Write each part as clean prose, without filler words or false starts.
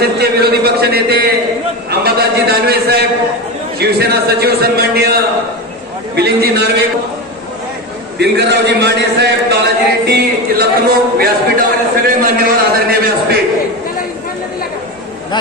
परिषदचे विरोधी पक्ष नेते अंबादासजी दानवे साहेब, शिवसेना सचिव सन्माननीय मिलिंदजी नार्वे, दिनकररावजी माने साहेब, बालाजी रेड्डी जिल्हा प्रमुख, व्यासपीठावरील सगळे मान्यवर, आदरणीय व्यासपीठ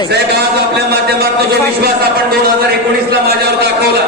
साहेब, आज आपल्या माध्यमातून जो विश्वास आपण 2019ला माझ्यावर दाखवला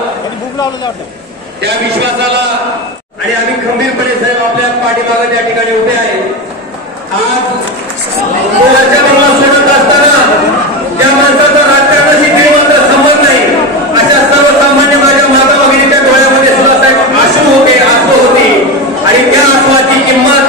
त्या विश्वासाला आणि आम्ही खंबीरपणे साहेब आपल्या पाठीमागे त्या ठिकाणी उभे आहे. आज सोडत असताना त्या माणसाचा राजकारणाशी काही मात्र संबंध नाही अशा सर्वसामान्य माझ्या माता भगिनीच्या डोळ्यामध्ये सुद्धा साहेब आशू होते, आसू होती आणि त्या आसवाची किंमत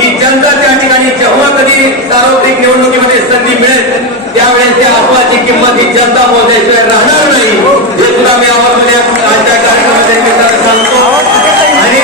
ही जनता त्या ठिकाणी जेव्हा कधी सार्वत्रिक निवडणुकीमध्ये संधी मिळेल त्यावेळेस त्या आसवाची किंमत ही जनता मोजल्याशिवाय राहणार नाही हे सुद्धा मी आवर्जून आजच्या कार्यक्रमामध्ये सांगतो. आणि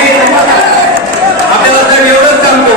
आपल्याला साहेब एवढंच सांगतो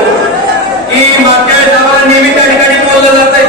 की मागच्या वेळेस आम्हाला नेहमी त्या ठिकाणी बोललं जात आहे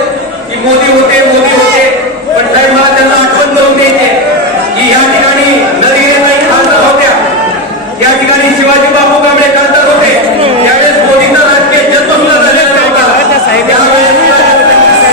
की मोदी होते, पण साहेब मला त्यांना आठवण करून द्यायचे की या ठिकाणी नरगिरीताई खासदार होत्या, या ठिकाणी शिवाजी बापू कांबळे खासदार होते, त्यावेळेस मोदीचा राजकीय जन्म सुद्धा झालेला नव्हता. त्यावेळेस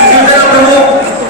शिवसेना प्रमुख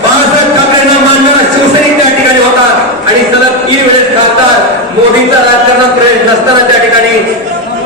बाळासाहेब ठाकरेंना मानणारा शिवसैनिक त्या ठिकाणी होता आणि सलग 3 वेळेस खासदार मोदींचा राजकारणात प्रवेश नसताना त्या ठिकाणी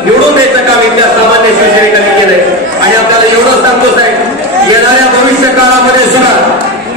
निवडून द्यायचं काम इथल्या सामान्य शिवसैनिकांनी केलंय. आणि आपल्याला एवढं सांगतो साहेब, येणाऱ्या भविष्य काळामध्ये सुद्धा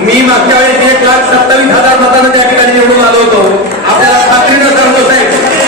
मी मागच्या वेळेस 1,27,000 मतांना त्या ठिकाणी निवडून आलो होतो. आपल्याला खात्रीनं सांगतो साहेब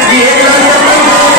की 1,27,000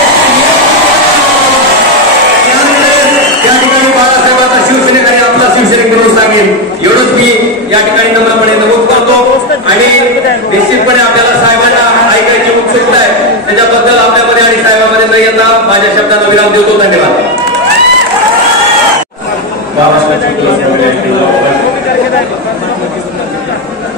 त्या ठिकाणी बाळासाहेबांचा शिवसैनिक आणि आपला शिवसैनिक म्हणून सांगेन. एवढंच मी या ठिकाणी नम्रपणे नमूद करतो. आणि निश्चितपणे आपल्याला साहेबांना ऐकायची उत्सुकता आहे, त्याच्याबद्दल आपल्यामध्ये आणि साहेबांमध्ये न येता माझ्या शब्दांना विराम देतो. धन्यवाद.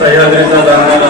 सह्याद्रीचा जाणणारा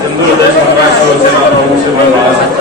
हिंदू हृदय सम्राट शिवसेना प्रमुख श्री बाळासाहेब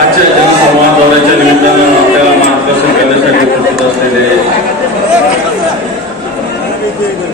आजच्या जनसंवाद दौऱ्याच्या निमित्तानं आपल्याला मार्गदर्शन करण्यासाठी उपस्थित असलेले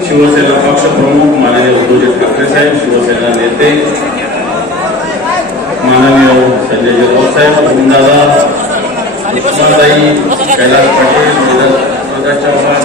शिवसेना पक्ष प्रमुख माननीय उद्धवजी ठाकरे साहेब, शिवसेना नेते माननीय संजय राऊत साहेब, अरुणदादा, उस्माताई, कैलास पाटील, प्रकाश चव्हाण,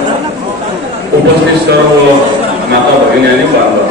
उपस्थित सर्व माता भगिनी आणि बांधव,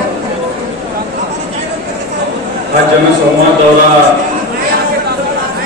हा जनसंवाद दौरा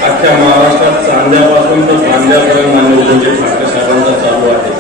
अख्ख्या महाराष्ट्रात चांद्यापासून तर बांद्यापर्यंत माननीय उद्धवजी ठाकरे साहेबांचा चालू आहे.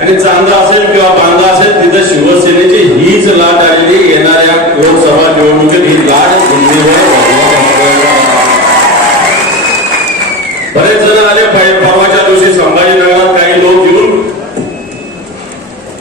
आणि चांदा असेल किंवा बांदा असेल तिथे शिवसेनेची हीच लाट आलेली. येणाऱ्या लोकसभा निवडणुकीत ही लाट बरेच जण आले. परवाच्या दिवशी संभाजीनगरात काही लोक येऊन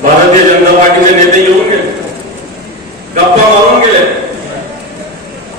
भारतीय जनता पार्टीचे नेते येऊन गेले, गप्पा मारून गेले.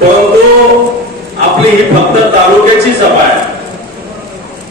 परंतु आपली ही फक्त तालुक्याची सभा आहे.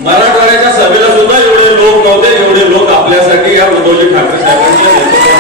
मराठवाड्याच्या सभेला सुद्धा एवढे लोक नव्हते जेवढे लोक आपल्यासाठी या उद्धवजी ठाकरे साहेबांच्या नेतृत्वात.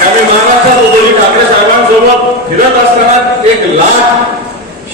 त्यामुळे महाराष्ट्रात उद्धवजी ठाकरे साहेबांसोबत फिरत असताना एक लाट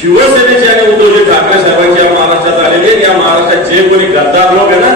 शिवसेनेची आणि उद्धवजी ठाकरे साहेबांची या महाराष्ट्रात आलेली. या महाराष्ट्रात जे कोणी गद्दार लोक आहे ना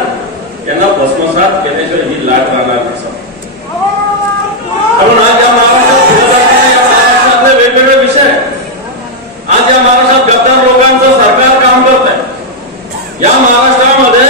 यांना भस्मसात केल्याशिवाय ही लाट राहणार नसतात. कारण आज या महाराष्ट्रात फिरत असताना या महाराष्ट्रातले वेगवेगळे विषय, आज या महाराष्ट्रात गद्दार लोकांचं सरकार काम करत आहे. या महाराष्ट्रामध्ये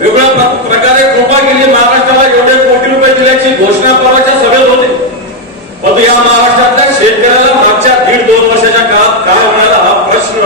वेगळ्या प्रकारे कृपा केली. महाराष्ट्राला एवढे कोटी रुपये दिल्याची घोषणा परवाच्या सभेत होते. परंतु या महाराष्ट्रातल्या शेतकऱ्याला मागच्या 1.5-2 वर्षाच्या काळात काय मिळाला हा प्रश्न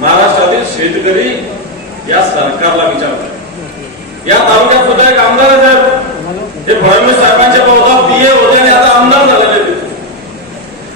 महाराष्ट्रातील शेतकरी या सरकारला विचारतात. या तालुक्यात सुद्धा एक आमदार आहे, ते फडणवीस साहेबांच्या बहुधा BA होते आणि आता आमदार झालेले.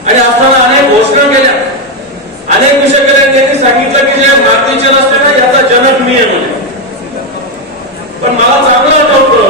आणि असताना अनेक घोषणा केल्या, अनेक विषय केले. त्यांनी सांगितलं की जे मातीचे रस्ते ना याचा जनक मी आहे म्हणजे. पण मला चांगलं आठवतं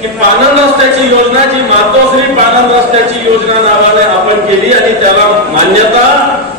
की पानंद रस्त्याची योजना, जी मातोश्री पानंद रस्त्याची योजना नावाने आपण केली आणि त्याला मान्यता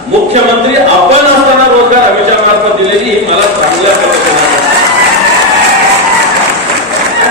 मुख्यमंत्री आपण असताना रोजगार हमीच्या मार्फत दिलेली, ही मला चांगल्या पद्धतीने.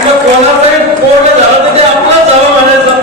मग कोणाचंही पूर्ण झालं तर ते आपलाच जावं म्हणायचं.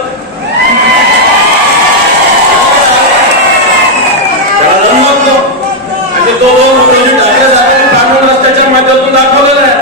आणि तो उद्धवजी ठाकरे साहेबांनी पानंद रस्त्याच्या माध्यमातून दाखवलेला आहे.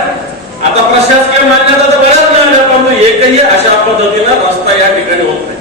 आता प्रशासकीय मान्यता तर बऱ्याच मिळाल्या, परंतु एकही अशा पद्धतीनं रस्ता या ठिकाणी होत नाही.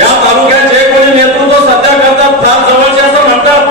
या तालुक्यात जे कोणी नेतृत्व सध्या करतात फार जवळचे असं म्हणतात,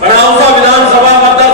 पण औसा विधानसभा मतदार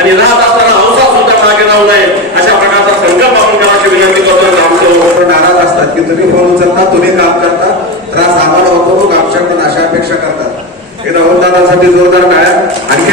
आणि राहत असताना औसा सुद्धा मागे राहू नये अशा प्रकारचा संकल्प आपण करायची विनंती करतो. आमचे नाराज असतात की तुम्ही फोन उचलता, तुम्ही काम करता, त्रास आम्हाला होतो, मग आमच्याकडून अशा अपेक्षा करतात. हे राहुलदादांसाठी जोरदार टाळ्या. आणखी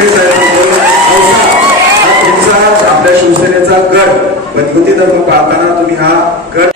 आपल्या शिवसेनेचा गड मजबूती धर्म पाळताना तुम्ही हा गड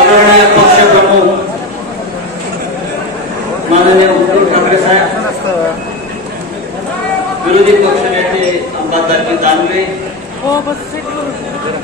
आदरणीय पक्षप्रमुख माननीय उद्धव ठाकरे साहेब, विरोधी पक्षनेते अंबादासजी दानवे,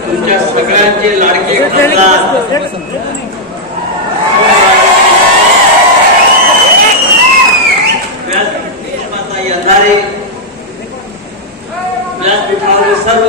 तुमच्या सगळ्यांचे लाडके खासदार व्यासपीठावर येणारे, व्यासपीठावर सर्व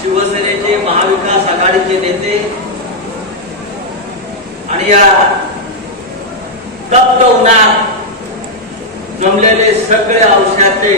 शिवसेनेचे महाविकास आघाडीचे नेते आणि या तप्त उन्हात जमलेले सगळे औषधाचे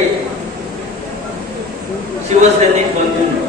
शिवसैनिक बंधूंनो,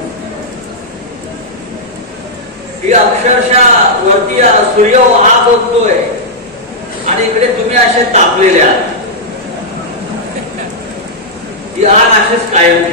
ही अक्षरशः वरती सूर्य आग होतोय आणि इकडे तुम्ही असे तापलेले आहात. ही आग अशीच कायम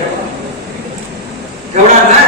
ठेवणार ना?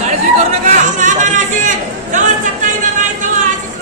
काळजी करू नका. जवळ सत्ता येणार नाही तेव्हा अशीच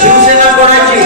शिवसेना कोणाची?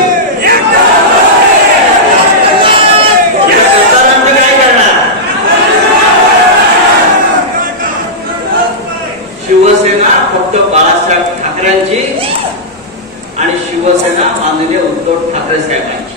गद्दारांचं काय करणार? शिवसेना फक्त बाळासाहेब ठाकरेंची आणि शिवसेना माननीय उद्धव ठाकरे साहेबांची.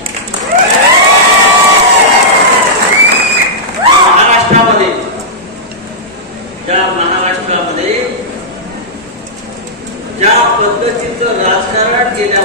महाराष्ट्रामध्ये ज्या पद्धतीचं राजकारण गेल्या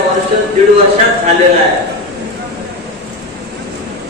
दीड वर्षात झालेलं आहे,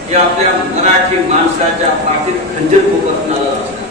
हे आपल्या मराठी माणसाच्या पाठीत खंजीर खुपसणारं असणार.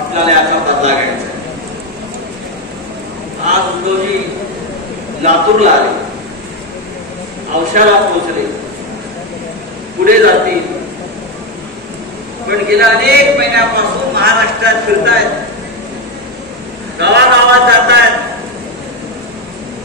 आपल्याला याचा बदला घ्यायचा. आज उद्धवजी लातूरला आले, औशाला पोहोचले, पुढे जातील, पण गेल्या अनेक महिन्यापासून महाराष्ट्रात फिरतायत, गावागावात जातायत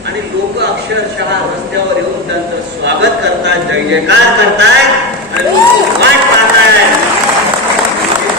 आणि लोक अक्षरशः रस्त्यावर येऊन त्यांचं स्वागत करतात, जय जयकार करतायत आणि लोक वाट पाहतायत.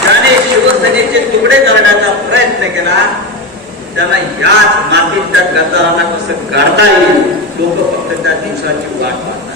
ज्याने शिवसेनेचे तुकडे करण्याचा प्रयत्न केला त्याला याच मातीच्या गद्दारांना कसं गाडता येईल, लोक फक्त त्या दिवसाची वाट पाहतात.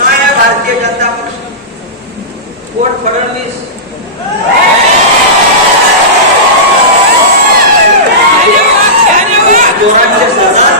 काय आहे भारतीय जनता पक्ष? कोण फडणवीस? चोरांचे सरदार?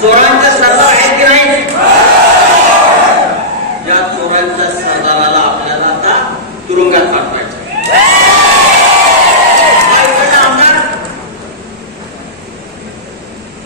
चोरांचे सरदार आहेत की नाही? या चोरांच्या सरदाराला आपल्याला आता तुरुंगात पाठवायचं. आमदार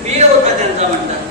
पीए होता त्यांचा म्हणतात.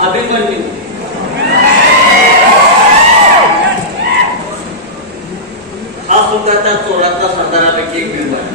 अभिमन्यू हा सुद्धा त्या चोरांचा सरदारापैकी एक बिंदू आहे.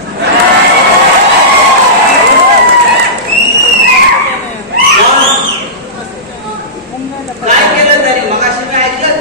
काय केलं तरी मगाशी मी ऐकलं,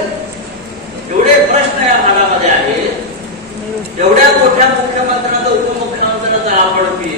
एवढे प्रश्न या भागामध्ये आहेत, एवढ्या मोठ्या मुख्यमंत्र्यांचा उपमुख्यमंत्र्यांचा आवडते,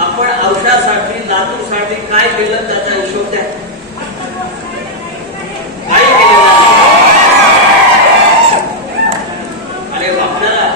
आपण औषधासाठी लातूरसाठी काय केलं त्याचा हिशोब द्या. काय केलं आणि आपल्याला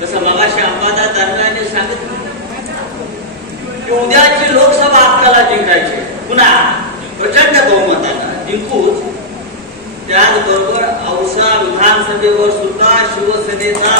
जसं मगाशी अंबादास दानवे सांगितलं की उद्याची लोकसभा आपल्याला जिंकायची, पुन्हा प्रचंड बहुमतानं जिंकूच. त्याचबरोबर औसा विधानसभेवर सुद्धा शिवसेनेचा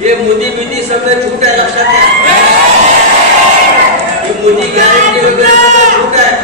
हे मोदी सगळे झूट आहे, लक्षात घ्या. ही मोदी गॅरंटी वगैरे झूट आहे.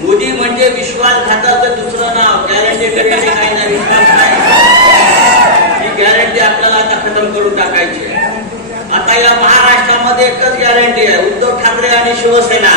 मोदी म्हणजे विश्वासघाताचं दुसरं नाव. गॅरंटी काही नाही, विश्वास नाही. ही गॅरंटी आपल्याला आता खतम करून टाकायची आहे. आता या महाराष्ट्रामध्ये महाराष्ट्रामध्ये एकच गॅरंटी आहे, उद्धव ठाकरे आणि शिवसेना.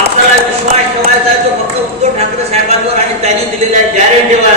आपल्याला विश्वास ठेवायचा आहे तो फक्त उद्धव ठाकरे साहेबांवर आणि त्यांनी दिलेल्या गॅरंटीवर.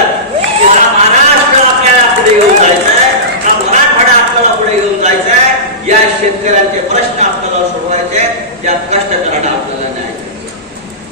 हा महाराष्ट्र आपल्याला पुढे घेऊन जायचा आहे, हा मराठवाडा आपल्याला पुढे घेऊन जायचा आहे. या शेतकऱ्यांचे प्रश्न आपल्याला सोडवायचे आहेत, या कष्टकऱ्यांना आपल्याला न्यायचे.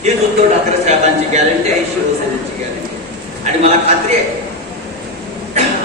हीच उद्धव ठाकरे साहेबांची गॅरंटी आहे, शिवसेनेची गॅरंटी. आणि मला खात्री आहे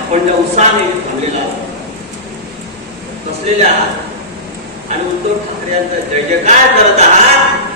आपण त्या उत्साहाने थांबलेला बसलेले आहात आणि उद्धव ठाकरे यांचा जय जयकार करत आहात.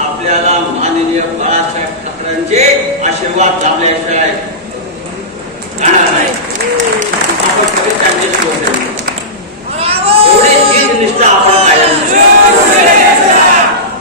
आपल्याला माननीय बाळासाहेब ठाकरेंचे आशीर्वाद लाभल्याशिवाय राहणार नाही. आपण सगळे त्यांचे शिवसेने एवढे हीच निष्ठा आपण कायम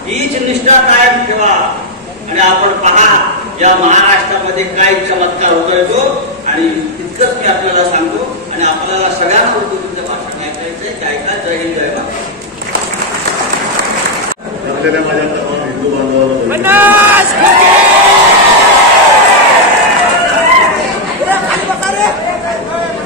हीच निष्ठा कायम ठेवा. आणि आपण पहा या महाराष्ट्रामध्ये काय चमत्कार होतोय तो. आणि इतकंच मी आपल्याला सांगतो आणि आपल्याला सगळ्यांना उद्धवजींचं भाषण ऐकायचंय. काय का जय हिंद जय भारत. माझ्या तमाम हिंदू बांधवांना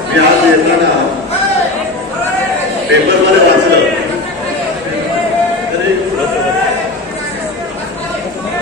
मी आज येताना पेपरमध्ये वाचलं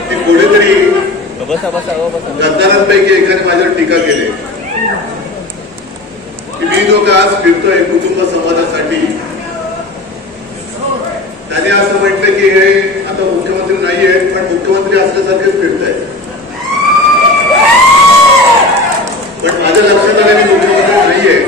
की कोणीतरी गद्दारांपैकी एकाने माझ्यावर टीका केली की मी लोक आज फिरतोय कुटुंब संवादासाठी. त्याने असं म्हटलं की हे आता मुख्यमंत्री नाहीये पण मुख्यमंत्री असल्यासारखेच फिरत आहेत. पण माझ्या लक्षात आलं मी मुख्यमंत्री नाहीये,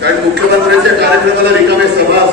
कारण मुख्यमंत्र्यांच्या कार्यक्रमाला रिकामे सभा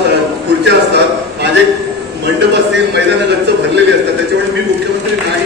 खुर्च्या असतात, माझे मंडप असतील, मैदानं गच्च भरलेली असतात, त्याच्यामुळे मी मुख्यमंत्री नाही.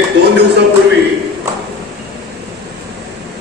एक 2 दिवसापूर्वी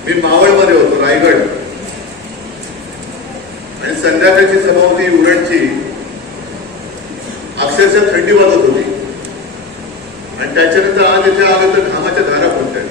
मी मावळमध्ये होतो, रायगड, आणि संध्याकाळची सभा होती उरणची. अक्षरशः थंडी वाजत होती आणि त्याच्यानंतर आज इथे आलं तर घामाच्या धारा पडतात.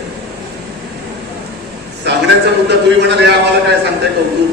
सांगण्याचा मुद्दा तुम्ही म्हणाल हे आम्हाला काय सांगताय कौतुक,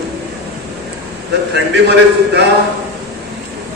तर थंडीमध्ये सुद्धा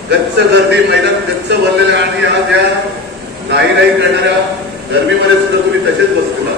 गच्च गर्दी, मैदान गच्च भरलेलं आणि आज या नाही करणाऱ्या गर्मीमध्ये सुद्धा तुम्ही तसेच बसलेला.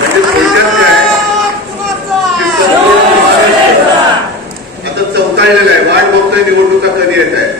म्हणजे थोडक्यात काय आता चौकाळलेलं आहे, वाट बघतोय निवडणुका कधी येत आहे.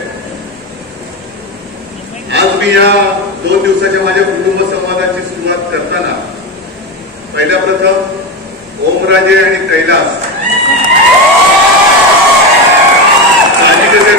आज मी या 2 दिवसाच्या माझ्या कुटुंब संवादाची सुरुवात करताना पहिल्या प्रथम ओमराजे आणि कैलास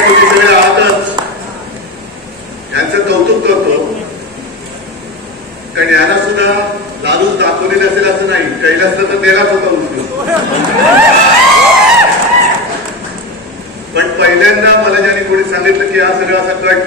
तुम्ही सगळे आहातच यांचं कौतुक करतो, कारण यांना सुद्धा लालूच दाखवलेले असेल असं नाही. कैलासला तर दिलाच होता उचलून. पण पहिल्यांदा मला ज्यांनी कोणी सांगितलं की हा सगळा असा कट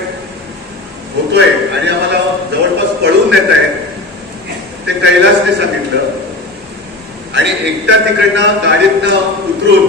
होतोय आणि आम्हाला जवळपास पळवून नेत आहेत, ते कैलासने सांगितलं. आणि एकटा तिकडनं गाडीतनं उतरून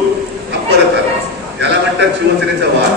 हा परत आला. याला म्हणतात शिवसेनेचा वाद.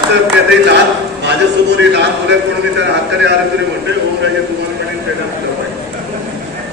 असं काही लहान माझ्यासमोर लहान मुलं म्हणून त्या हाताने आलं तरी म्हणतोय ओमराजे तुम्हाला म्हणेन कैलास पाहिजे.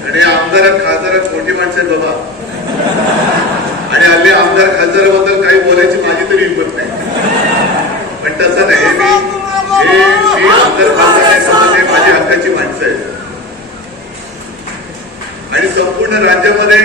आणि आमदारात खासदारात मोठी माणसं आहेत बाबा, आणि हल्ली आमदार खासदाराबद्दल काही बोलायची माझी तरी हिंमत नाही. पण तसं नाही, मी आमदार खासदार माझी हक्काची माणसं आहेत. आणि संपूर्ण राज्यामध्ये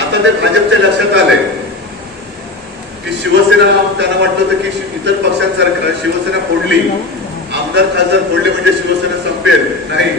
आता ते भाजपच्या लक्षात आलंय की शिवसेना, त्यांना वाटत होतं की इतर पक्षांसारखं शिवसेना फोडली, आमदार खासदार फोडले म्हणजे शिवसेना संपेल. नाही,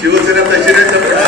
शिवसेना तशी नाही संपणार.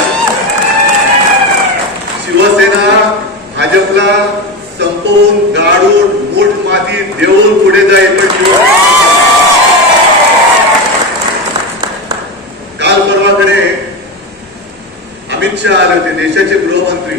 शिवसेना भाजपला संपवून गाडून मूठ माती देऊन पुढे जाईल. पण काल परवाकडे अमित शहा आले होते, देशाचे गृहमंत्री.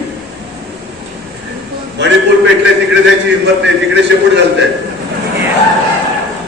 मणिपूर पेटले तिकडे जायची हिंमत नाही, तिकडे शेपूट घालतायत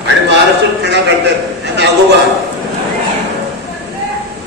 आणि महाराष्ट्रात फणा काढतात आता आगोबा.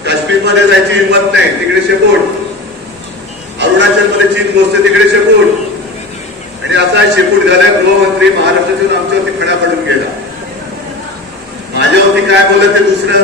काश्मीरमध्ये जायची हिंमत नाही, तिकडे शेपूट. अरुणाचलमध्ये चीन गोष्ट, तिकडे शेपूट. आणि असा शेपूट घालाय गृहमंत्री महाराष्ट्रातून आमच्यावरती फणा काढून गेला. माझ्यावरती काय बोलत ते दुसरं,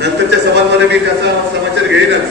नंतरच्या सभांमध्ये मी त्याचा समाचार घेईनच.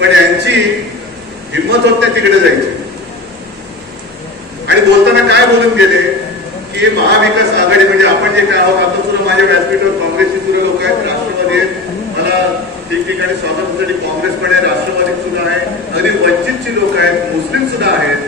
पण यांची हिंमत होत नाही तिकडे जायची. आणि बोलताना काय बोलून गेले, की महाविकास आघाडी म्हणजे आपण जे काय आहोत, आता सुद्धा माझ्या व्यासपीठावर काँग्रेसची सुद्धा लोक आहेत, राष्ट्रवादी आहेत, मला ठिकठिकाणी स्वागतासाठी काँग्रेस पण आहे, राष्ट्रवादी सुद्धा आहे, अगदी वंचितची लोक आहेत, मुस्लिम सुद्धा आहेत,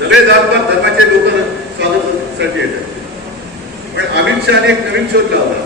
सगळे जातपात धर्माचे लोक स्वागतासाठी येतात. पण अमित शहाने एक नवीन शोध लावला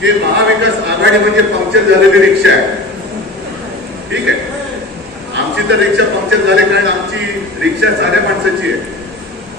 की महाविकास आघाडी म्हणजे पंक्चर झालेली रिक्षा आहे. ठीक आहे, आमची तर रिक्षा पंक्चर झाले कारण आमची रिक्षा साध्या माणसाची आहे,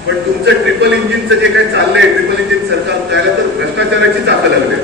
पण तुमचं ट्रिपल इंजिनचं जे काही चाललंय, ट्रिपल इंजिन सरकार, त्याला तर भ्रष्टाचाराची चाकं लागली.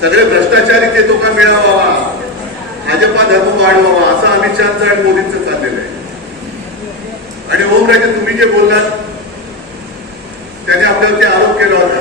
सगळे भ्रष्टाचारी ते तो का मिळावा, भाजपा धर्म वाढवावा, असं अमित शहाचं आणि मोदींचं चाललेलं आहे. आणि ओमराजे तुम्ही जे बोललात त्याने आपल्यावरती आरोप केला होता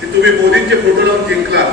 की तुम्ही मोदींचे फोटो लावून जिंकला.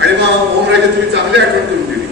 आणि मग ओमराजे तुम्ही चांगली आठवण करून दिली,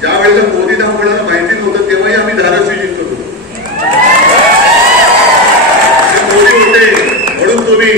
ज्या वेळेला मोदींना कोणाला माहिती नव्हतं तेव्हाही आम्ही धाराशिव जिंकत होतो. मोदी होते म्हणून तुम्ही,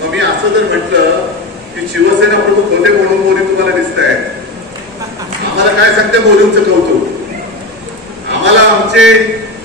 मग मी असं जर म्हटलं की शिवसेना प्रमुख होते म्हणून मोदी तुम्हाला दिसत आहे, आम्हाला काय सांगते मोदींचं कौतुक. आम्हाला आमचे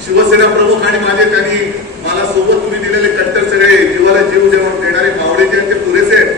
शिवसेना प्रमुख आणि माझे त्यांनी मला सोबत तुम्ही दिलेले कट्टर सगळे जीवाला जीव देऊन देणारे मावळे जे आहेत ते पुरेसे आहेत.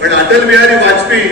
पण अटल बिहारी वाजपेयी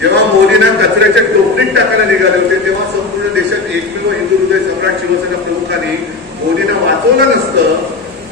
जेव्हा मोदींना कचऱ्याच्या टोपलीत टाकायला निघाले होते तेव्हा संपूर्ण देशात एकमेव हिंदू हृदय सम्राट शिवसेना प्रमुखांनी मोदींना वाचवलं नसतं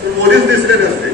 तर मोदीच दिसले नसते.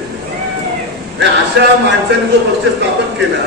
अशा माणसांनी जो पक्ष स्थापन केला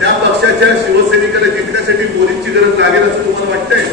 त्या पक्षाच्या शिवसैनिकाला जिंकण्यासाठी मोदींची गरज लागेल असं तुम्हाला वाटतंय?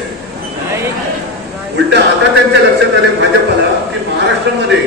उलट आता त्यांच्या लक्षात आले भाजपाला की महाराष्ट्रामध्ये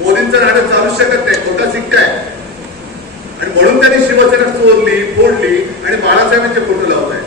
मोदींचं राहणं चालू शकत नाही, खोटा सिक्का आहे. आणि म्हणून त्यांनी शिवसेना चोरली, फोडली आणि बाळासाहेबांचे फोटो लावत आहे.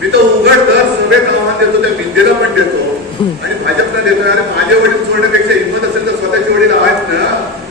मी तर उघड दर सभेत आव्हान देतो, त्या विद्येला पण देतो आणि भाजपला देतोय. अरे माझे वडील चोरण्यापेक्षा हिंमत असेल तर स्वतःचे वडील आहेत ना,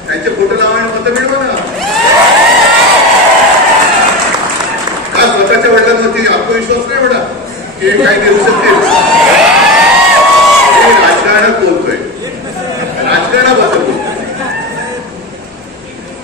त्यांचे फोटो लावा आणि मतं मिळवा ना. का स्वतःच्या वडिलांवरती आत्मविश्वास नाही एवढा की काही देऊ शकतील? राजकारणात बोलतोय, राजकारणाबद्दल बोलतोय.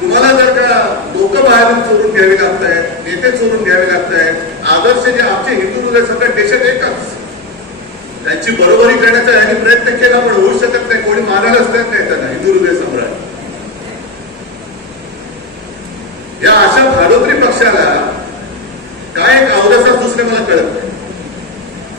तुम्हाला जर का लोक बाहेरून चोरून घ्यावी लागतायत, नेते चोरून घ्यावे लागतायत, आदर्श जे आमचे हिंदू हृदय सम्राट देशात एकच, त्यांची बरोबरी करण्याचा यांनी प्रयत्न केला पण होऊ शकत नाही. कोणी मानायलाच नाही त्यांना हिंदू हृदय सम्राट. या अशा भाडोत्री पक्षाला काय एक अवदसा दुसरे मला कळत नाही.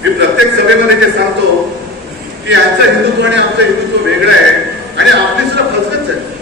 मी प्रत्येक सभेमध्ये जे सांगतो की यांचं हिंदुत्व आणि आमचं हिंदुत्व वेगळं आहे आणि आपली सुद्धा फसगतच आहे.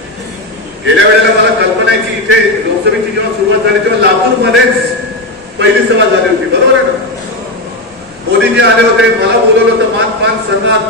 गेल्या वेळेला मला कल्पना आहे की इथे लोकसभेची जेव्हा सुरुवात झाली तेव्हा लातूरमध्येच पहिली सभा झाली होती, बरोबर आहे ना? मोदीजी आले होते, मला बोलवलं होतं, मान मान सन्मान.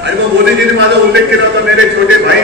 आणि मग मोदीजींनी माझा उल्लेख केला होता, मेरे छोटे भाई,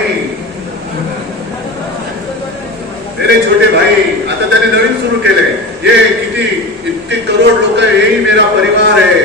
मेरे छोटे भाई. आता त्यांनी नवीन सुरू केलंय, ये किती इतके करोड लोक, हेही मेरा परिवार आहे.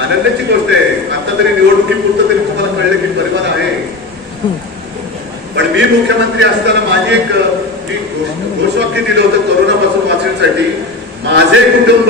आनंदाची गोष्ट आहे. आता तरी निवडणुकीपुरतं तरी तुम्हाला कळलं की परिवार आहे. पण मी मुख्यमंत्री असताना माझी एक घोषवाक्य दिलं होतं कोरोनापासून वाचण्यासाठी, माझे कुटुंब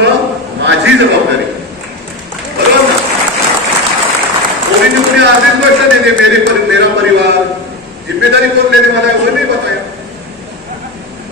माझी जबाबदारी. बरोबर ना? मोदीजी तुम्ही आधीच गोष्ट देते, मेरा परिवार, जिम्मेदारी कोण लेने मला एवढं नाही बताया.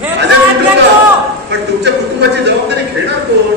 माझ्या कुटुंब, पण तुमच्या कुटुंबाची जबाबदारी घेणार कोण?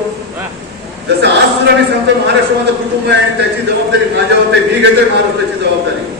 जसं आज सुद्धा मी सांगतो महाराष्ट्र माझं कुटुंब आहे, त्याची जबाबदारी माझ्यावर, मी घेतोय महाराष्ट्राची जबाबदारी.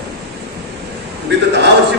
तुम्ही तर 10 वर्ष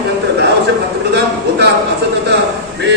पंतप्रधान होतात असं आता मी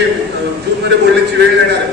जून मध्ये बोलण्याची वेळ येणार आहे.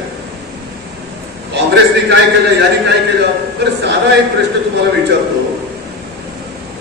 काँग्रेसने काय केलं, यांनी काय केलं? तर साधा एक प्रश्न तुम्हाला विचारतो.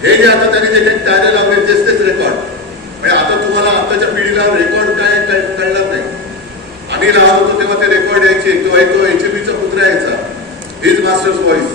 हे जे आता त्यांनी जे काही कार्य लावले तेच रेकॉर्ड, म्हणजे आता तुम्हाला आताच्या पिढीला रेकॉर्ड काय कळणार नाही. आम्ही लहान होतो तेव्हा ते रेकॉर्ड यायचे, तो HMBचा पुत्र यायचा, हिज मास्टर्स व्हॉइस,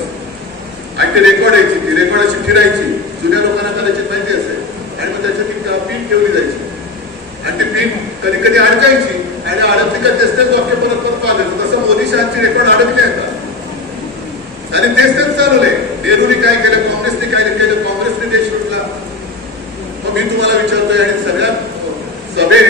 आणि ते रेकॉर्ड यायची, ती रेकॉर्ड अशी फिरायची. जुन्या लोकांना कदाचित माहिती असेल. आणि मग त्याच्यात पिन ठेवली जायची आणि ती पिन कधी कधी अडकायची आणि अडकली का तेच वाक्य परत परत आलं. तसं मोदी शहाची रेकॉर्ड अडकले आहेत आणि तेच चालवले. नेहरूने काय केलं, काँग्रेसने काय केलं, काँग्रेसने देश लुटला. मग मी तुम्हाला विचारतोय आणि सगळ्या सभेत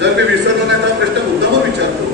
जर मी विसरलो नाही तर प्रश्न मुद्दाम विचारतो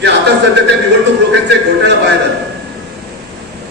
की आता सध्या त्या निवडणूक लोकांचा एक घोटाळा बाहेर आला.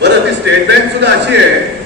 बरं, ती स्टेट बँक सुद्धा अशी आहे,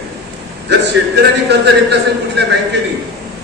जर शेतकऱ्यांनी कर्ज घेतलं असेल कुठल्या बँकेनी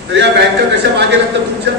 तर या बँका कशा मागे लागतात? तुमच्या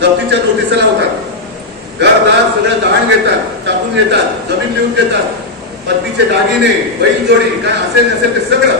जप्तीच्या नोटिसा लावतात, घरदार सगळं दाण घेतात, टाकून घेतात, जमीन लिहून घेतात, पत्नीचे दागिने, बैल जोडी काय असेल नसेल ते सगळं.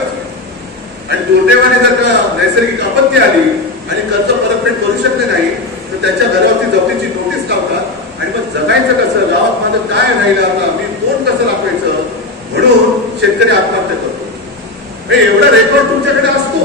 आणि दुर्दैवाने जर का नैसर्गिक आपत्ती आली आणि कर्ज परतफेड करू शकले नाही तर त्यांच्या घरावरती जप्तीची नोटीस लावतात आणि मग जगायचं कसं, गावात माझं काय राहिलं, आता मी तोंड कसं दाखवायचं म्हणून शेतकरी आत्महत्या करतो. एवढा रेकॉर्ड तुमच्याकडे असतो.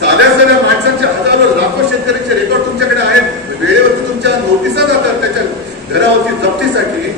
साध्या साध्या माणसांच्या हजारो लाखो शेतकऱ्यांचे रेकॉर्ड तुमच्याकडे आहेत. वेळेवरती तुमच्या नोटिसा जातात त्याच्या घरावरती जप्तीसाठी.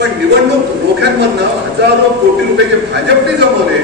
पण निवडणूक रोख्यांमधनं हजारो कोटी रुपये जे भाजपने जमवले,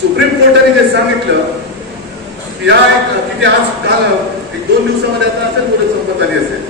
सुप्रीम कोर्टाने जे सांगितलं की किती आज काल 1-2 दिवसामध्ये आता असेल मुदत संपत आली असेल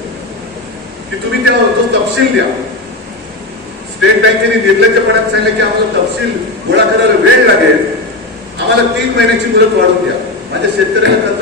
की तुम्ही त्या जो तपशील द्या. स्टेट बँकेने निर्लज्जपणात सांगितलं की आम्हाला तपशील गोळा करायला वेळ लागेल, आम्हाला 3 महिन्याची मुदत वाढून द्या. माझ्या शेतकऱ्यांना कर्ज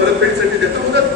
परतफेडीसाठी देता मुदत.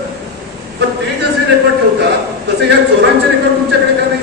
पण ते जसे रेकॉर्ड ठेवतात तसे या चोरांचे रेकॉर्ड तुमच्याकडे का नाही?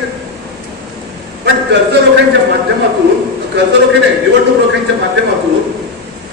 पण कर्ज रोख्यांच्या माध्यमातून, कर्ज रोखे नाही, निवडणूक रोख्यांच्या माध्यमातून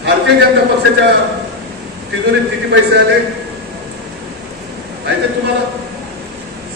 भारतीय जनता पक्षाच्या तिजोरीत किती पैसे आले माहिती तुम्हाला?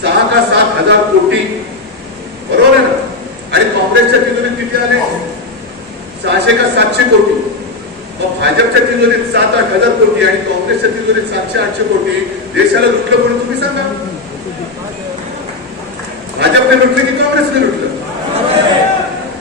6 का 7 हजार कोटी, बरोबर आहे ना? आणि काँग्रेसच्या तिजोरीत किती आले? 600 का 700 कोटी. मग भाजपच्या तिजोरीत 7-8 हजार कोटी आणि काँग्रेसच्या तिजोरीत 700-800 कोटी. देशाला लुटलं म्हणून तुम्ही सांगा. भाजपने लुटलं की काँग्रेसने लुटलं?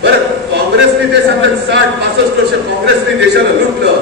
बरं, काँग्रेसने ते सांगतात 60-65 वर्ष काँग्रेसने देशाला लुटलं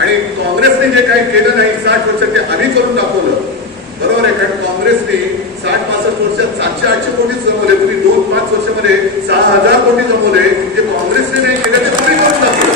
आणि काँग्रेसने जे काही केलं नाही 60 वर्ष ते आम्ही करून दाखवलं. बरोबर आहे? कारण काँग्रेसने 60-65 वर्षात 700-800 कोटी जमवले. तुम्ही 2-5 वर्षामध्ये 6,000 कोटी जमवले. जे काँग्रेसने नाही केलं ते तुम्ही करून दाखवलं.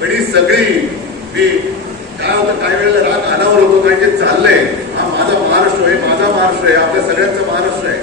पण ही सगळी मी काय होतं, काही वेळेला राग अनावर होतो. कारण जे चाललंय, हा माझा महाराष्ट्र आहे, माझा महाराष्ट्र आहे, आपल्या सगळ्यांचा महाराष्ट्र आहे.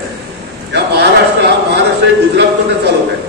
या महाराष्ट्र हे गुजरातमधून चालवत आहे.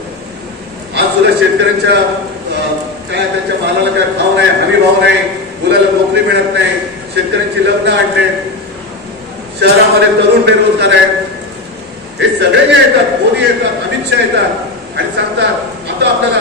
आज सुद्धा शेतकऱ्यांच्या काय त्यांच्या मालाला काय भाव नाही, हमी भाव नाही, मुलाला नोकरी मिळत नाही, शेतकऱ्यांची लग्न आणणे, शहरामध्ये तरुण बेरोजगार आहेत. हे सगळे जे येतात, मोदी येतात, अमित शहा येतात आणि सांगतात आता आपल्याला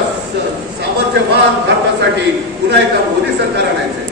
सामर्थ्यवान भारतासाठी पुन्हा एकदा मोदी सरकार आणायचंय.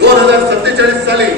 2047 साली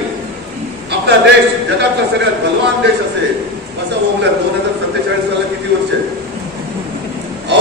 आपला देश जगातला सगळ्यात बलवान देश असेल असं बोलला. 2047 साला किती वर्ष आहे?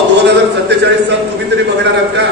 2047 साल तुम्ही तरी बघणार आहात का?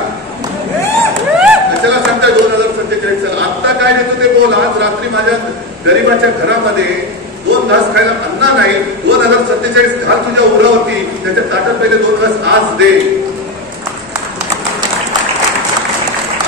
कशाला सांगताय 2047 साल? आता काय देतो ते बोल. आज रात्री माझ्या गरीबाच्या घरामध्ये 2 घास खायला अन्न नाही. 2047 घाल तुझ्या उरावरती, त्याच्या ताटात पहिले 2 घास आज दे.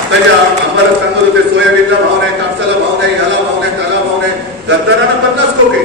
आता ज्या आम्हाला सांगत होते सोयाबीनला भाव नाही, कापसाला भाव नाही, याला भाव नाही, त्याला भाव नाही, गद्दारांना 50 कोटी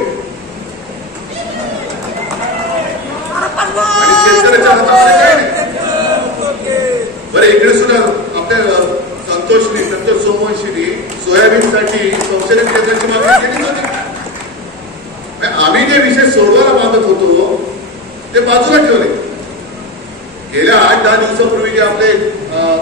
आणि शेतकऱ्याच्या हातामध्ये काय नाही. बरं, इकडे सुद्धा आपल्या संतोष सोमवंशींनी सोयाबीनसाठी संशोधन केंद्राची मागणी केली होती. आम्ही जे विषय सोडवायला मागत होतो ते बाजूला ठेवले. गेल्या 8-10 दिवसापूर्वी जे आपले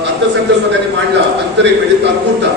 अर्थसंकल्प त्यांनी मांडला, अंतरिम म्हणजे तात्पुरता,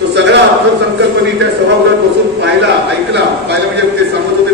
तो सगळा अर्थसंकल्प मी त्या सभागृहात बसून पाहिला म्हणजे ते सांगत होते,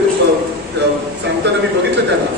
सांगताना मी बघितलं त्यांना.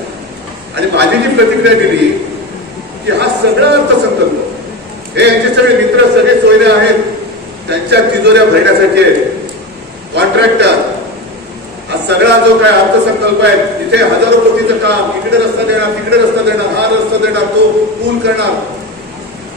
आणि माझी जी प्रतिक्रिया दिली की हा सगळा अर्थसंकल्प हे यांचे सगळे मित्र सगळे सोयरे आहेत, त्यांच्या तिजोऱ्या भरण्यासाठी आहेत. कॉन्ट्रॅक्टर हा सगळा जो काय अर्थसंकल्प आहे, तिथे हजारो कोटीचं काम, इकडे रस्ता देणार, तिकडे रस्ता देणार, हा रस्ता देणार, तो पूल करणार,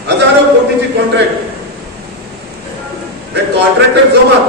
हजारो कोटीची कॉन्ट्रॅक्ट. कॉन्ट्रॅक्टर जोमात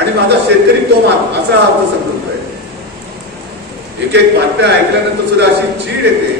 आणि माझा शेतकरी तोमात, असा अर्थसंकल्प आहे. एक बातम्या ऐकल्यानंतर सुद्धा अशी चीड येते.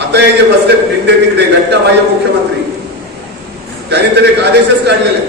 आता हे जे बसले निंदे तिकडे घटनाबाह्य मुख्यमंत्री, त्यांनी तर एक आदेशच काढलेले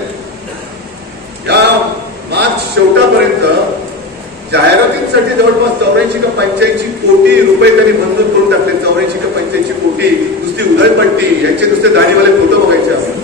या मार्च शेवटापर्यंत जाहिरातींसाठी जवळपास 84 का 85 कोटी रुपये त्यांनी मंजूर करून टाकले. 84 का 85 कोटी नुसती उधळपट्टी, यांचे नुसते दाढीवाले फोटो बघायचे असतात.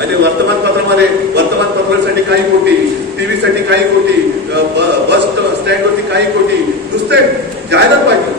आणि वर्तमानपत्रासाठी काही कोटी, टीव्हीसाठी काही कोटी, बस स्टँडवरती काही कोटी, नुसते जाहिरात पाहिजे.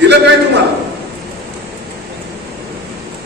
दिलं काय तुम्हाला?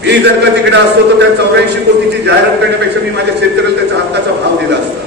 मी जर का तिकडे असतो तर त्या 84 कोटीची जाहिरात करण्यापेक्षा मी माझ्या शेतकऱ्याला त्याच्या हक्काचा भाव दिला असता.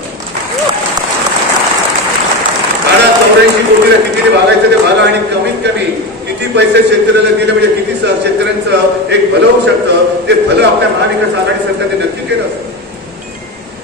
84 कोटीला किती भागायचं ते भागा आणि कमीत कमी किती पैसे शेतकऱ्याला दिले म्हणजे किती शेतकऱ्यांचं एक भलं होऊ शकतं, ते भलं आपल्या महाविकास आघाडी सरकारने नक्की केलं असतं.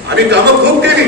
आम्ही कामं खूप केली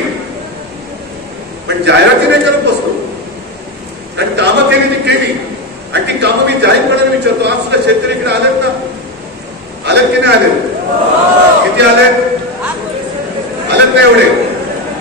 पण जाहिराती नाही करत बसतो. कारण कामं केली ती केली आणि आले? किती आले? आलेत नाही एवढे?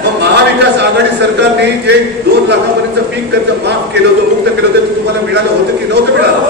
मग महाविकास आघाडी सरकारने जे 2 लाखापर्यंत पीक कर्ज माफ केलं होतं, मुक्त केलं होतं, ते तुम्हाला मिळालं होतं की नव्हतं मिळालं?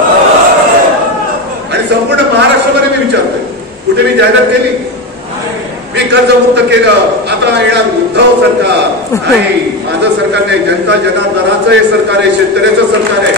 आणि संपूर्ण महाराष्ट्रामध्ये मी विचारतोय, कुठे मी जाहिरात केली? मी कर्जमुक्त केलं, आता येणार उद्धव सरकार? नाही, माझं सरकार नाही, जनता जनार्दनाचं हे सरकार आहे, शेतकऱ्याचं सरकार आहे.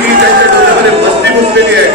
मी त्यांच्या डोक्यामध्ये बस्ती घुसलेली आहे.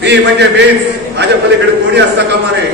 मी म्हणजे मीच, माझ्या पलीकडे कोणी असता कामा नये.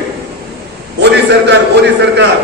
मोदी सरकार, मोदी सरकार,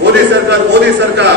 मोदी सरकार, मोदी सरकार,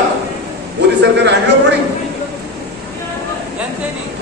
मोदी सरकार आणलं कोणी?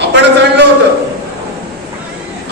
आपणच आणलं होतं,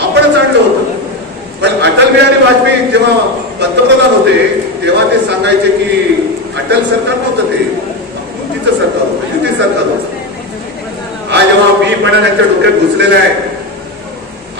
आपणच आणलं होतं. पण अटल बिहारी वाजपेयी जेव्हा पंतप्रधान होते तेव्हा ते सांगायचे की अटल सरकार नव्हतं, ते युतीचं सरकार होतं, युती सरकार होतं. हा जेव्हा मी पण त्यांच्या डोक्यात घुसलेला आहे.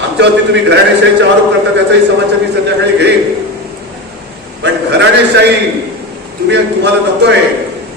आमच्यावरती तुम्ही घराणेशाहीचा आरोप करता, त्याचाही समाचार मी संध्याकाळी घेईन. पण घराणेशाही तुम्हाला नकोय,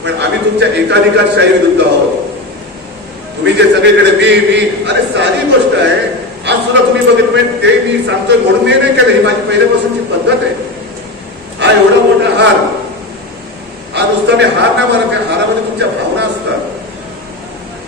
पण आम्ही तुमच्या एकाधिकारशाही विरुद्ध आहोत. तुम्ही जे सगळीकडे मी अरे साधी गोष्ट आहे. आज सुद्धा तुम्ही बघितलं, ते मी सांगतोय म्हणून मी नाही केलं, ही माझी पहिल्यापासूनची पद्धत आहे. हा एवढा मोठा हार, हा नुसता मी हार नाही मारत, त्या हारामध्ये तुमच्या भावना असतात.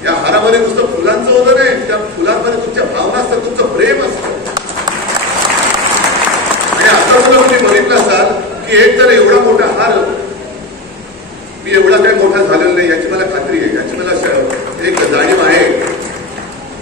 या हारामध्ये नुसतं फुलांचं होतं नाही, त्या फुलांमध्ये तुमच्या भावना असतात, तुमचं प्रेम असतं. आणि आता सुद्धा तुम्ही बघितलं असाल की एक तर एवढा मोठा हार, मी एवढा काही मोठा झालेला नाही याची मला खात्री आहे, याची मला एक जाणीव आहे.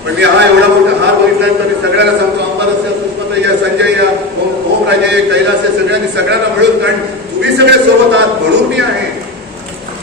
पण मी हा एवढा मोठा हार बघितला तर मी सगळ्यांना सांगतो, आमदार असेल, सुषमाताई या, संजय या, ओमराजे, कैलास या, सगळ्यांना मिळून, कारण तुम्ही सगळे सोबत आहात म्हणून मी आहे,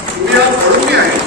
तुम्ही आहात म्हणून मी आहे.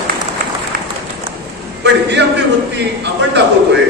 पण ही आपली वृत्ती आपण दाखवतोय.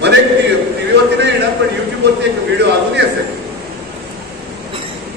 मला एक टीव्हीवरती नाही येणार, पण युट्यूबवरती एक व्हिडिओ अजूनही असेल,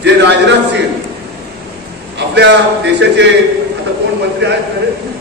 जे राजनाथ सिंग आपल्या देशाचे आता कोण मंत्री आहेत,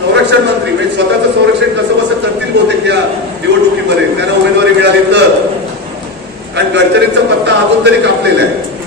संरक्षण मंत्री, म्हणजे स्वतःचं संरक्षण कसं कसं करतील बहुतेक या निवडणुकीमध्ये त्यांना उमेदवारी मिळाली तर. कारण गडकरींचा पत्ता अजून तरी कापलेला आहे.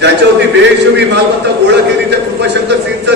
ज्याच्यावरती बेहिशोबी मालमत्ता गोळा केली त्या कृपाशंकर सिंगचं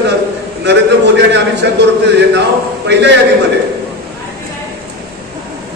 नरेंद्र मोदी आणि अमित शहा हे नाव पहिल्या यादीमध्ये.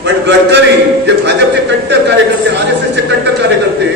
पण गडकरी जे भाजपचे कट्टर कार्यकर्ते, RSSचे कट्टर कार्यकर्ते,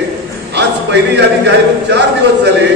आज पहिली यादी जाहीर होऊन 4 दिवस झाले.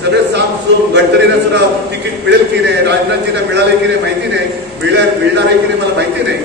सगळे सामसूम, गडकरींना सुद्धा तिकीट मिळेल की नाही, राजनाथजींना मिळाले की नाही माहिती नाही, मिळणार आहे की नाही मला माहिती नाही.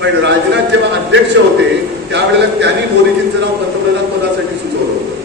पण राजनाथ जेव्हा अध्यक्ष होते त्यावेळेला त्यांनी मोदीजींचं नाव पंतप्रधान पदासाठी सुचवलं होतं.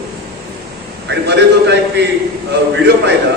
आणि मध्ये जो काही मी व्हिडिओ पाहिला,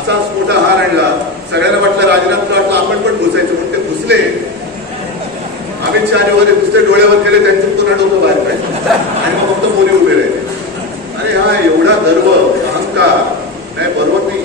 असाच मोठा हार आणला, सगळ्यांना वाटलं, राजनाथला वाटलं आपण पण घुसायचं, म्हणून ते घुसले. अमित शहा वगैरे दुसरे डोळ्यावर केले, त्यांचं पुन्हा डोकं बाहेर काढलं आणि मग फक्त मोदी उभे राहिले. अरे हा एवढा गर्व, अहंकार नाही, बरोबर नाही.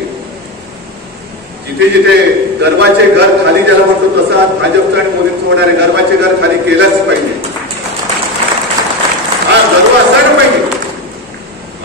जिथे जिथे गर्वाचे घर खाली ज्याला म्हणतो, तसं आज भाजपचं आणि मोदींचं होणार आहे. गर्वाचे घर खाली केलंच पाहिजे, हा गर्व असायला पाहिजे.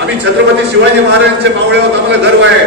आम्ही छत्रपती शिवाजी महाराजांचे मावळे आहोत, आम्हाला गर्व आहे.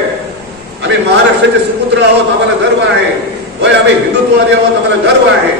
आम्ही महाराष्ट्राचे सुपुत्र आहोत, आम्हाला गर्व आहे. होय, आम्ही हिंदुत्ववादी आहोत, आम्हाला गर्व आहे.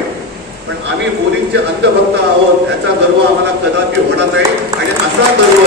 पण आम्ही मोदींचे अंधभक्त आहोत, याचा गर्व आम्हाला कदापि होणार नाही. आणि असा गर्व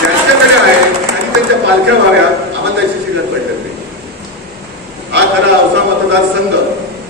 ज्यांच्याकडे आहे आणि त्यांच्या पालख्या व्हाव्या, आम्हाला त्याची शिल्लक पडली नाही. हा खरा औसा मतदारसंघ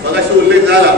मगाशी उल्लेख झाला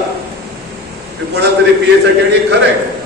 की कोणाला तरी PA-साठी, आणि खरं आहे.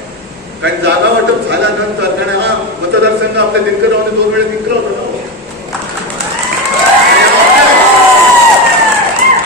कारण जागा वाटप झाल्यानंतर, कारण हा मतदारसंघ आपल्या दिनकररावने 2 वेळा जिंकला होता.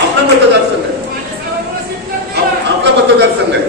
आपला मतदारसंघ आहे, आपला मतदारसंघ आहे.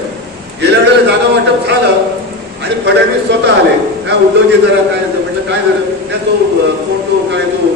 गेल्या वेळेला जागा वाटप झालं आणि फडणवीस स्वतः आले. काय उद्धवजी जरा काय म्हटलं, काय झालं त्या, तो कोण, तो काय, तो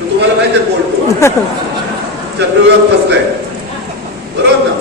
तुम्हाला माहिती आहे कोण, तो चक्रव्यूहात फसलाय, बरोबर ना.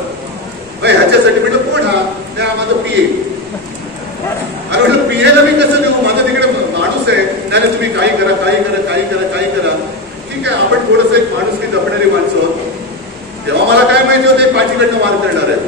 मग ह्याच्यासाठी म्हटलं कोण हा, त्या माझं PA. अरे म्हटलं PA-ला मी कसं देऊ, माझा तिकडे माणूस आहे. नाही तुम्ही काही करा, काही करा, काही करा, काही करा. ठीक आहे, आपण थोडंसं एक माणूस की जपणारी माणसं. तेव्हा मला काय माहिती होते पाठीकडनं मार करणार आहे,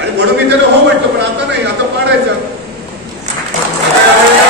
आणि म्हणून मी त्याला हो म्हटलं. पण आता नाही, आता पाडायचा. आता यावेळेला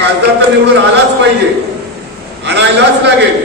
खासदार तर निवडून आलाच पाहिजे, आणायलाच लागेल.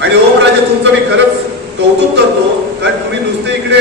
आणि ओमराजे, तुमचं मी खरंच कौतुक करतो, कारण तुम्ही नुसते इकडे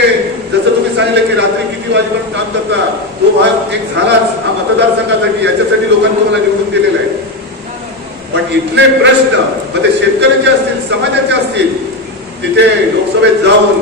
जसं तुम्ही सांगितलं की रात्री किती वाजेपर्यंत काम करता, तो भाग एक झालाच हा मतदारसंघासाठी, याच्यासाठी लोकांनी तुम्हाला निवडून दिलेला आहे. पण इथले प्रश्न, मग ते शेतकऱ्याचे असतील, समाजाचे असतील, तिथे लोकसभेत जाऊन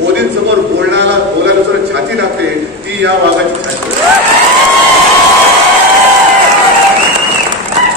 मोदींसमोर बोलायला जर छाती लागते ती या वाघाची छाती.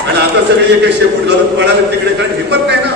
आणि आता सगळे एक शेपूट घालून पळाले तिकडे, कारण हिंमत नाही ना.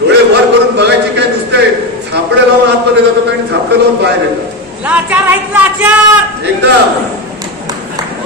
डोळे वर करून बघायची काय नुसते झापडं लावून आतमध्ये जातात आणि झापडं लावून बाहेर येतात. लाचार आहेत लाचार, एकदम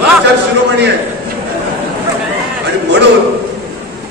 लाचार शिरोमणी आहे. आणि म्हणून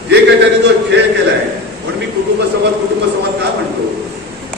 जे काही त्यांनी जो खेळ केलाय, म्हणून मी कुटुंब संवाद का म्हणतो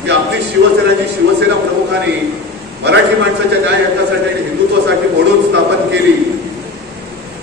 की आपली शिवसेना प्रमुखांनी मराठी माणसाच्या न्याय हक्कासाठी आणि हिंदुत्वासाठी म्हणून स्थापन केली.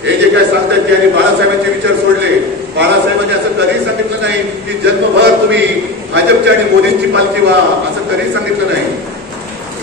हे जे काय सांगतात की आणि बाळासाहेबांचे विचार सोडले, बाळासाहेबांनी असं कधीही सांगितलं नाही की जन्मभर तुम्ही भाजपची आणि मोदींची पालखी व्हा, असं कधीही सांगितलं नाही,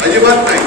अजिबात नाही.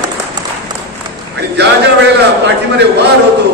आणि ज्या वेळेला पाठीमध्ये वार होतो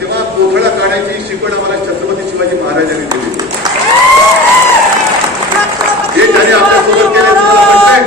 तेव्हा कोथळा काढायची शिकवण आम्हाला छत्रपती शिवाजी महाराजांनी दिली. हे त्याने आपल्यासोबत केले तुम्हाला म्हणताय.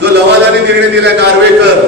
जो लवादाने निर्णय दिलाय नार्वेकर,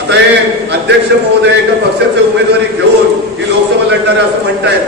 आता हे अध्यक्ष महोदय एका पक्षाचे उमेदवारी घेऊन ही लोकसभा लढणार असं म्हणतायत.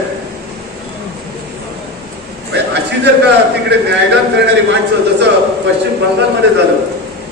अशी जर का तिकडे न्यायदान करणारी माणसं, जसं पश्चिम बंगालमध्ये झालं,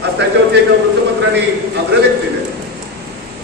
आज त्याच्यावरती एका वृत्तपत्राने अग्रलेख दिले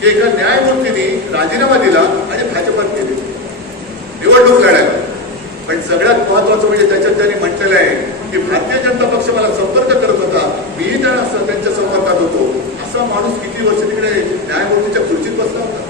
की एका न्यायमूर्तींनी राजीनामा दिला आणि भाजपात गेले निवडणूक लढायला. पण सगळ्यात महत्वाचं म्हणजे त्याच्यात त्यांनी म्हटलेलं आहे की भारतीय जनता पक्ष मला संपर्क करत होता, मीही त्यांच्या संपर्कात होतो. असा माणूस किती वर्ष तिकडे न्यायमूर्तीच्या खुर्चीत बसला होता.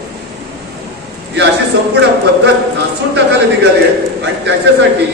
ही अशी संपूर्ण पद्धत नासून टाकायला निघाली आहे. आणि त्याच्यासाठी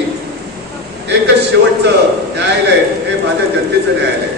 एकच शेवटचं न्यायालय हे माझ्या जनतेचं न्यायालय आहे,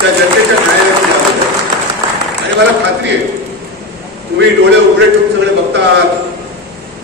त्या जनतेच्या न्यायालयाची. आणि मला खात्री आहे तुम्ही डोळे उघडे ठेवून सगळे बघतात,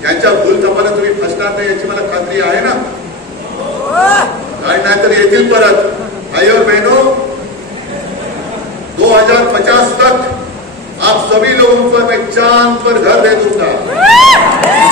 यांच्या भूलथापाला तुम्ही फसणार नाही याची मला खात्री आहे ना. काय नाही तर येतील परत. भाई और बहनों, 2050 तक आप सभी लोगों को मैं चांद पर घर दे दूंगा,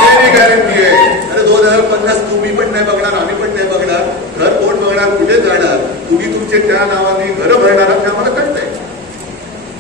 मेरी गारंटी है. अरे 2050 तुम्ही पण नाही बघणार, आम्ही पण नाही बघणार. घर कोण बघणार, कुठे जाणार, तुम्ही तुमचे त्या नावाने घर भरणार हे आम्हाला कळतंय.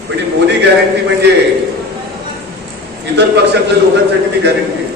पण ही मोदी गॅरंटी म्हणजे इतर पक्षातल्या लोकांसाठी ती गॅरंटी आहे.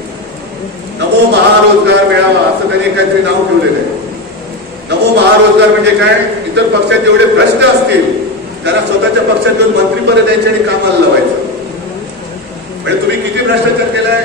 नमो महारोजगार मेळावा असं त्यांनी काहीतरी नाव ठेवलेलं आहे. नमो महारोजगार म्हणजे काय, इतर पक्षात जेवढे भ्रष्ट असतील त्यांना स्वतःच्या पक्षात घेऊन मंत्रीपद द्यायचे आणि कामाला लावायचं. म्हणजे तुम्ही किती भ्रष्टाचार केलाय?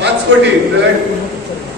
5 कोटी,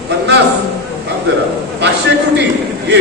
50, जरा 500 कोटी, ये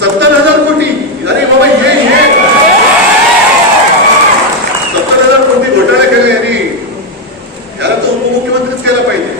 70,000 कोटी. अरे बाबा ये 70,000 कोटी घोटाळे केले यांनी. याला तो उपमुख्यमंत्रीच केला पाहिजे.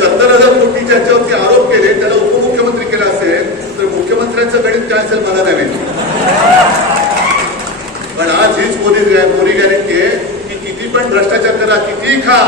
70,000 कोटी ज्याच्यावरती आरोप केले त्याला उपमुख्यमंत्री केला असेल तर मुख्यमंत्र्यांचं गणित काय असेल मला नाही माहिती. पण आज हीच मोदी गॅरंटी आहे की किती पण भ्रष्टाचार करा, किती खा,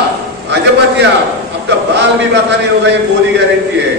भाजपात या, आपका बाल भी बाका नहीं होगा, ही मोदी गॅरंटी आहे.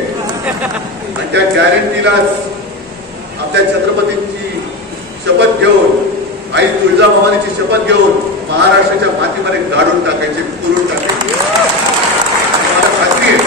आणि त्या गॅरंटीलाच आपल्या छत्रपतींची शपथ घेऊन, आई तुळजाभवानीची शपथ घेऊन महाराष्ट्राच्या मातीमध्ये गाडून टाकायचे, पुरून टाकायचे. मला खात्री आहे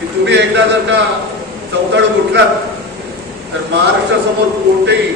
की तुम्ही एकदा जर का चौताळून उठलात तर महाराष्ट्रासमोर कोणतेही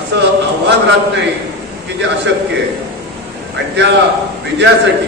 असं आव्हान राहत नाही की जे अशक्य आहे. आणि त्या विजयासाठी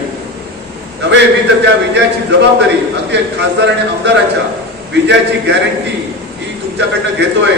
नव्हे, मी तर त्या विजयाची जबाबदारी अगदी खासदार आणि आमदाराच्या विजयाची गॅरंटी ही तुमच्याकडनं घेतोय.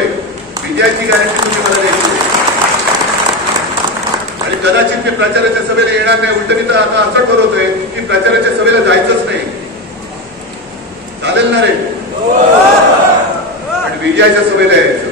विजयाची गॅरंटी तुम्ही मला द्यायची. आणि कदाचित मी प्रचाराच्या सभेला येणार नाही, उलट मी तर आता असं ठरवतोय की प्रचाराच्या सभेला जायचंच नाही. चालेल ना रे? आणि विजयाच्या सभेला यायचं.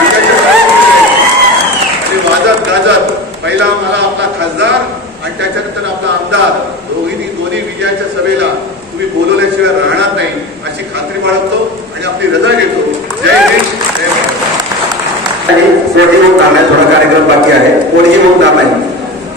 विजयाच्या सभेला आणि वाजत गाजत पहिला मला आपला खासदार आणि त्याच्यानंतर आपला आमदार दोन्ही विजयाच्या सभेला तुम्ही बोलवल्याशिवाय राहणार नाही अशी खात्री बाळगतो आणि आपली रजा घेतो. जय हिंद, जय महाराष्ट्र. सोडीमुख नाम आहे, थोडा कार्यक्रम बाकी आहे. कोणीही मुख नाम आहे.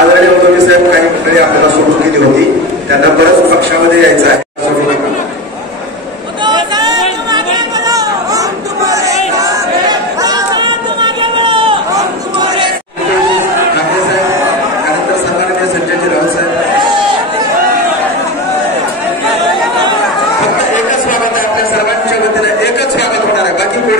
आदरणीय उद्धवजी साहेब काही मंडळी आपल्याला सोडून गेली होती, त्यांना परत पक्षामध्ये यायचं आहे.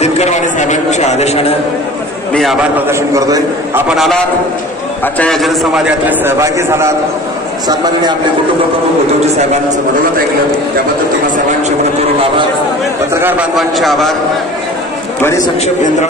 दिनकर वाणी साहेबांच्या आदेशाने मी आभार प्रदर्शन करतोय. आपण आलात आजच्या या जनसंवाद यात्रेत सहभागी झालात. सन्माननीय आपले कुटुंब प्रमुख उद्धवजी साहेबांचं मनोगत ऐकलं, त्याबद्दल तुम्हा सर्वांचे मनपूर्वक आभार. पत्रकार बांधवांचे आभार. ध्वनी संक्षेप यंत्रणा